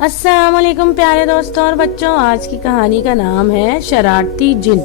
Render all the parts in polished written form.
अस्सलाम वालेकुम प्यारे दोस्तों और बच्चों, आज की कहानी का नाम है शरारती जिन।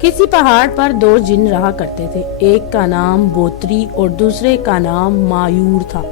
किसी पहाड़ पर दो जिन रहा करते थे। एक का नाम बोतरी और दूसरे का नाम मायूर था।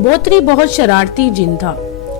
बोतरी बहुत शरारती जिन था,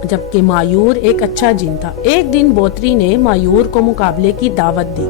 जबकि मायूर एक अच्छा जिन था। एक दिन बोतरी ने मायूर को मुकाबले की दावत दी।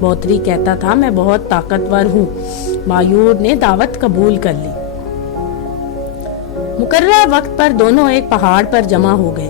बोतरी कहता था, मैं बहुत ताकतवर हूँ। मायूर ने दावत कबूल कर ली। मुकर्रर वक्त पर दोनों एक पहाड़ पर जमा हो गए।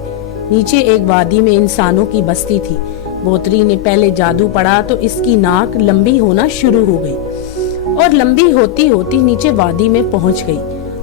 नीचे एक वादी में इंसानों की बस्ती थी। बोतरी ने पहले जादू पढ़ा तो इसकी नाक लंबी होना शुरू हो गई और लंबी होती होती नीचे वादी में पहुंच गई।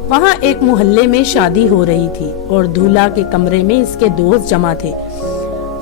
वहां एक मोहल्ले में शादी हो रही थी और दूल्हा के कमरे में इसके दोस्त जमा थे।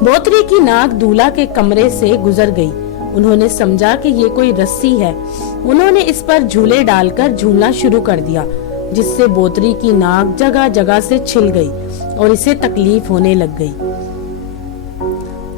बोतरी की नाक दूल्हा के कमरे से गुजर गई। उन्होंने समझा कि ये कोई रस्सी है। उन्होंने इस पर झूले डालकर झूलना शुरू कर दिया, जिससे बोतरी की नाक जगह जगह से छिल गई और इसे तकलीफ होने लग गई।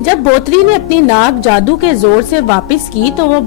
जब बोतरी ने अपनी नाक जादू के जोर से वापस की तो वो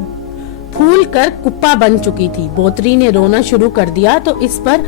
फूल कर कुप्पा बन चुकी थी। बोतरी ने रोना शुरू कर दिया तो इस पर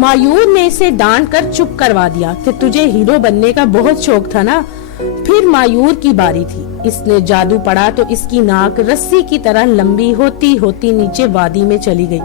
मायूर ने इसे डांट कर चुप करवा दिया कि तुझे हीरो बनने का बहुत शौक था ना। फिर मायूर की बारी थी। इसने जादू पढ़ा तो इसकी नाक रस्सी की तरह लंबी होती होती नीचे वादी में चली गई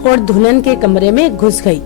और दुल्हन के कमरे में घुस गई।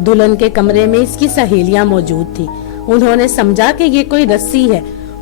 दुल्हन के कमरे में इसकी सहेलियां मौजूद थी। उन्होंने समझा कि ये कोई रस्सी है।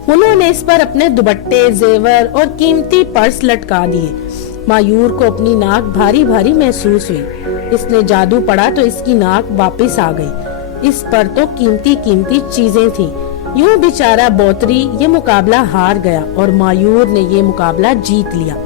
उन्होंने इस पर अपने दुपट्टे, जेवर और कीमती पर्स लटका दिए। मायूर को अपनी नाक भारी भारी महसूस हुई। इसने जादू पढ़ा तो इसकी नाक वापस आ गई। इस पर तो कीमती कीमती चीजें थी। यूं बेचारा बोतरी ये मुकाबला हार गया और मायूर ने ये मुकाबला जीत लिया।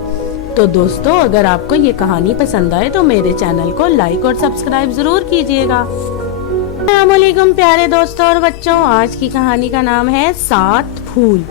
तो दोस्तों, अगर आपको ये कहानी पसंद आए तो मेरे चैनल को लाइक और सब्सक्राइब जरूर कीजिएगा। अस्सलाम वालेकुम प्यारे दोस्तों और बच्चों, आज की कहानी का नाम है 7 फूल।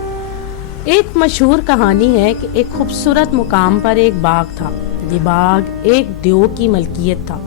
एक मशहूर कहानी है कि एक खूबसूरत मुकाम पर एक बाग था। ये बाग एक देव की मलकियत था।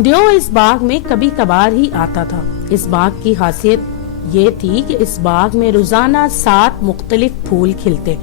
देव इस बाग में कभी कभार ही आता था। इस बाग की खासियत ये थी कि इस बाग में रोजाना 7 मुख्तलिफ फूल खिलते,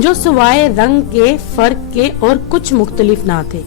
जो सिवाय रंग के, फर्क के और कुछ मुख्तलिफ ना थे।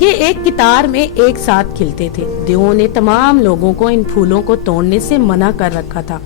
ये एक कितार में एक साथ खिलते थे। देवों ने तमाम लोगों को इन फूलों को तोड़ने से मना कर रखा था।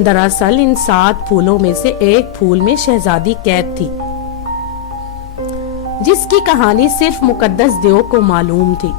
दरअसल इन 7 फूलों में से एक फूल में शहजादी कैद थी, जिसकी कहानी सिर्फ मुकद्दस देव को मालूम थी,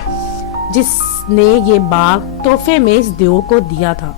जिसने ये बाग तोहफे में इस देव को दिया था।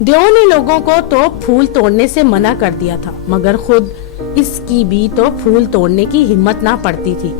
देव ने लोगों को तो फूल तोड़ने से मना कर दिया था, मगर खुद इसकी भी तो फूल तोड़ने की हिम्मत ना पड़ती थी,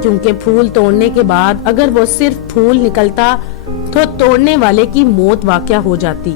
क्योंकि फूल तोड़ने के बाद अगर वो सिर्फ फूल निकलता तो तोड़ने वाले की मौत वाक़या हो जाती।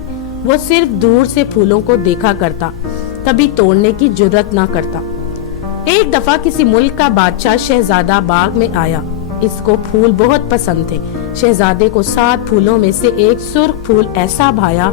वो सिर्फ दूर से फूलों को देखा करता, कभी तोड़ने की जुर्रत ना करता। एक दफा किसी मुल्क का बादशाह शहजादा बाग में आया। इसको फूल बहुत पसंद थे। शहजादे को 7 फूलों में से एक सुर्ख फूल ऐसा भाया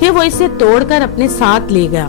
कि वो इसे तोड़कर अपने साथ ले गया।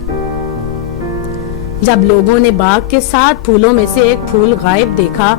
जब लोगों ने बाग के 7 फूलों में से एक फूल गायब देखा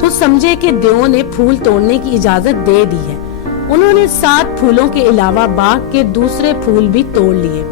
तो समझे कि देवों ने फूल तोड़ने की इजाजत दे दी है। उन्होंने 7 फूलों के अलावा बाग के दूसरे फूल भी तोड़ लिए।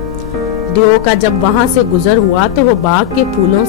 देव का जब वहां से गुजर हुआ तो वो बाग के फूलों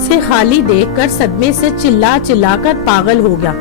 से खाली देखकर सदमे से चिल्ला चिल्ला कर पागल हो गया,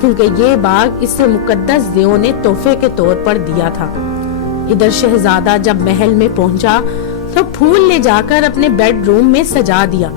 क्योंकि ये बाग इसे मुकद्दस देव ने तोहफे के तौर पर दिया था। इधर शहजादा जब महल में पहुंचा तो फूल ले जाकर अपने बेडरूम में सजा दिया।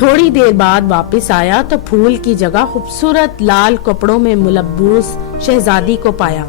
थोड़ी देर बाद वापस आया तो फूल की जगह खूबसूरत लाल कपड़ों में मुलब्बूस शहजादी को पाया।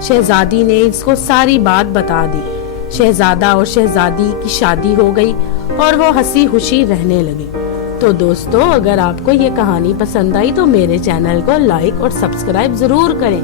शहजादी ने इसको सारी बात बता दी। शहजादा और शहजादी की शादी हो गई और वो हंसी खुशी रहने लगे। तो दोस्तों, अगर आपको ये कहानी पसंद आई तो मेरे चैनल को लाइक और सब्सक्राइब जरूर करें।